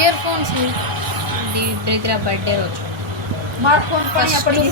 Ear phones బ్రిద్రా birthday రోజు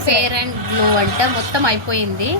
fair and glow అంట మొత్తం అయిపోయింది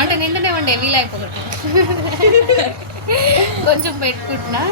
అంటే నిందనే ఉండే వీలైపోగట్టు కొంచెం పెట్టుకుంటున్నా.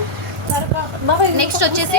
నెక్స్ట్ వచ్చేసి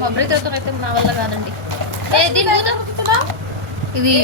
మా బ్రిద్రాతో అయితే నా వల్ల కాదండి. ఇది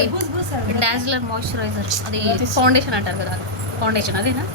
డాజ్లర్ మాయిశ్చరైజర్, అది ఫౌండేషన్ అంటారు కదా, ఫౌండేషన్ అదేనా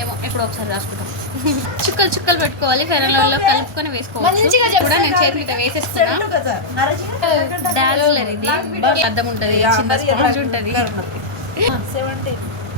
ఏమో ఎప్పుడో ఒకసారి రాసుకుంటాం. చుక్కలు చుక్కలు పెట్టుకోవాలి, ఫెయిర్ అండ్ లవ్లీలో కలుపుకొని వేసుకోవచ్చు కూడా. నేను చేతి మీద వేసేస్తున్నా. డాజ్లర్ ఇది అద్దం ఉంటుంది, చిన్న స్పాంజ్ ఉంటుంది.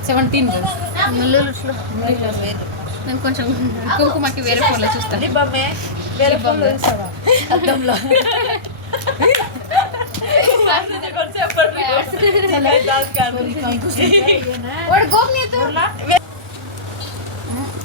17 నేను కొంచెం కుంకుమకి వేరే ఫోన్లో చూస్తాను.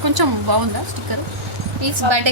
కొంచెం బాగుందా స్టిక్కర్? Please birthday